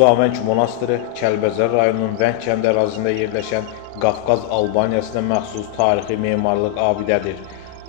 Xudavəng monastırı Kəlbəcər rayonunun Vəng kəndi ərazisində yerləşən Qafqaz Albaniyasına məxsus tarixi memarlıq abidədir.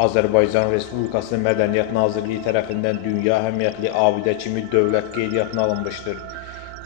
Azərbaycan Respublikası Mədəniyyət Nazirliyi tərəfindən dünya əhəmiyyətli abidə kimi dövlət qeydiyyatına alınmışdır.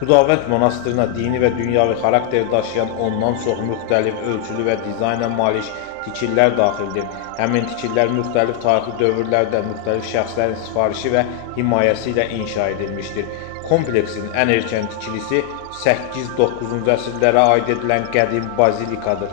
Xudavəng monastırına dini və dünyavi xarakter daşıyan ondan çox müxtəlif ölçülü və dizayna malik tikililər daxildir. Həmin tikililər müxtəlif tarixi dövrlərdə müxtəlif şəxslərin sifarişi və himayəsi ilə inşa edilmişdir. Kompleksin ən erkən tikilisi 8-9-cu əsrlərə aid edilən qədim bazilikadır.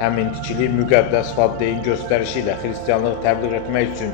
Həmin tikili müqəddəs Faddeyin göstərişi ilə xristianlığı təbliğ etmək üçün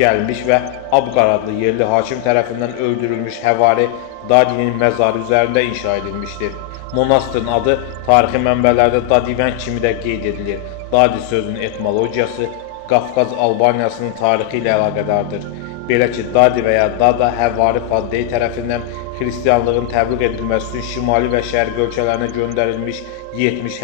gəlmiş və Abqar adlı yerli hakim tərəfindən öldürülmüş Həvari Dadinin məzarı üzərində inşa edilmişdir. Monastırın adı tarixi mənbələrdə Dadivəng kimi də qeyd edilir. Dadi sözünün etimologiyası Qafqaz Albaniyasının tarixi ilə əlaqədardır. Belə ki, Dadi və ya Dada Həvari Faddey tərəfindən xristianlığın təbliğ edilməsi üçün şimali və şərqi ölkələrinə göndərilmiş 70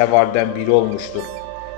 həvaridən biri olmuşdur.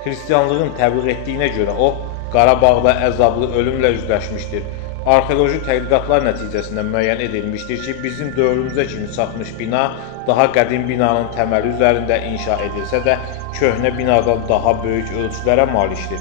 Xristianlığın təbliğ etdiyinə görə o, Qarabağda əzablı ölümlə üzləşmişdir. Arxeoloji tədqiqatlar nəticəsində müəyyən edilmişdir ki, bizim dövrümüzə kimi çatmış bina daha qədim binanın təməli üzərində inşa edilsə də, köhnə binadan daha böyük ölçülərə malikdir.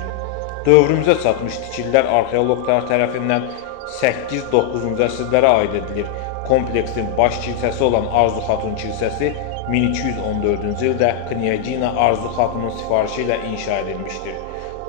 Dövrümüzə çatmış tikililər arxeoloqlar tərəfindən 8-9-cu əsrlərə aid edilir. Kompleksin baş kilsəsi olan Arzu Xatun kilsəsi 1214-cü ildə Knyazina Arzu Xatunun sifarişi ilə inşa edilmişdir.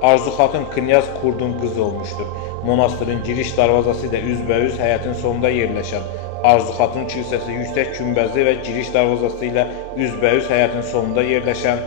Arzu Xatun Knyaz Kurdun qızı olmuşdur. Monastırın giriş darvazası ilə üzbəyüz həyətin sonunda yerləşən Arzu Xatun kilsəsi yüksək günbəzli və giriş darvazası ilə üzbəyüz həyətin sonunda yerləşən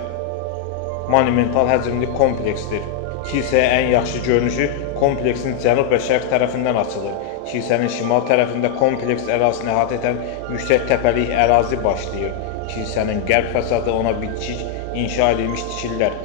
monumental həcmli kompleksdir. Kilsəyə ən yaxşı görünüşü kompleksin cənub və şərq tərəfindən açılır. Kilsənin şimal tərəfində kompleks ərazisini əhatə edən yüksək təpəlik ərazi başlayır. Kilsənin qərb fəsadı ona bitişik inşa edilmiş tikililər,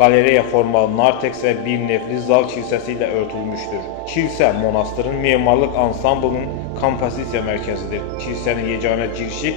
qalereya formalı narteks və bir nefli zal kilsəsi ilə örtülmüşdür. Kilsə monastırın memarlıq ansamblının kompozisiya mərkəzidir. Kilsənin yeganə girişi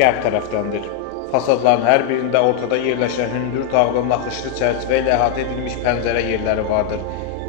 qərb tərəfdəndir. Fasadların hər birində ortada yerləşən hündür tağlı naxışlı çərçivə ilə əhatə edilmiş pəncərə yerləri vardır.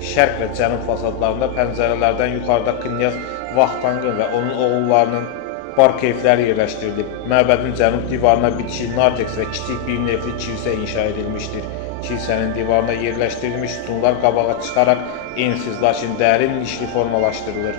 Şərq və cənub fasadlarında pəncərələrdən yuxarıda Knyaz Vaxtangın və onun oğullarının bar keyfləri yerləşdirilib. Məbədin cənub divarına bitişik narteks və kiçik bir nefli kilsə inşa edilmişdir. Kilsənin divarına yerləşdirilmiş sütunlar qabağa çıxaraq ensiz, lakin dərin nişli formalaşdırılır.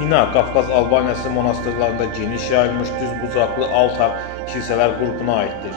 Bina Qafqaz Albaniyası monastırlarında geniş yayılmış düz bucaqlı altar kilsələr qrupuna aiddir.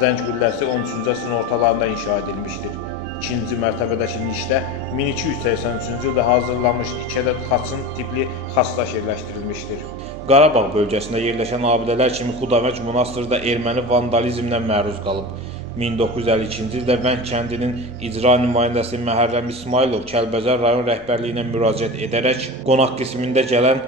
Zəng qülləsi 13-cü əsrin ortalarında inşa edilmişdir. İkinci mərtəbədəki nişdə 1283-cü ildə hazırlanmış 2 ədəd xaçın tipli xaçdaş yerləşdirilmişdir. Qarabağ bölgəsində yerləşən abidələr kimi Xudavəng monastırı da erməni vandalizmlə məruz qalıb. 1952-ci ildə Vəng kəndinin icra nümayəndəsi Məhərrəm İsmailov Kəlbəcər rayon rəhbərliyinə müraciət edərək qonaq qismində gələn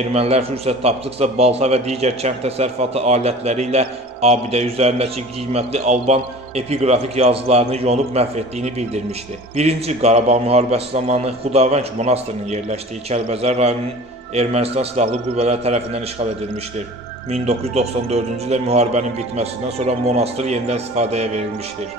ermənilər fürsət tapdıqca balta və digər kənd təsərrüfatı alətləri ilə abidə üzərindəki qiymətli Alban epiqrafik yazılarını yonub məhv etdiyini bildirmişdi. Birinci Qarabağ müharibəsi zamanı Xudavəng monastırının yerləşdiyi Kəlbəcər rayonunun Ermənistan silahlı qüvvələri tərəfindən işğal edilmişdir. 1994-cü ildə müharibənin bitməsindən sonra monastır yenidən istifadəyə verilmişdir.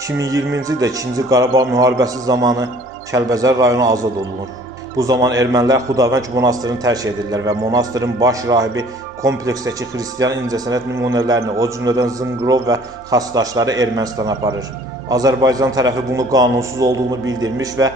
2020-ci ildə 2-ci Qarabağ müharibəsi zamanı Kəlbəcər rayonu azad olunur. Bu zaman ermənilər Xudavəng monastırını tərk edirlər və monastırın baş rahibi kompleksdəki xristian incəsənət nümunələrini, o cümlədən zınqrov və xaçdaşları Ermənistana aparır. Azərbaycan tərəfi bunu qanunsuz olduğunu bildirmiş və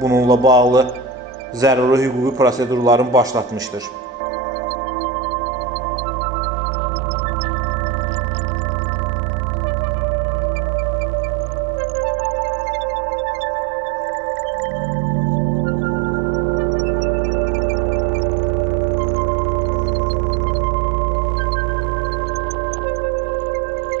bununla bağlı zəruri hüquqi prosedurların başlatmışdır.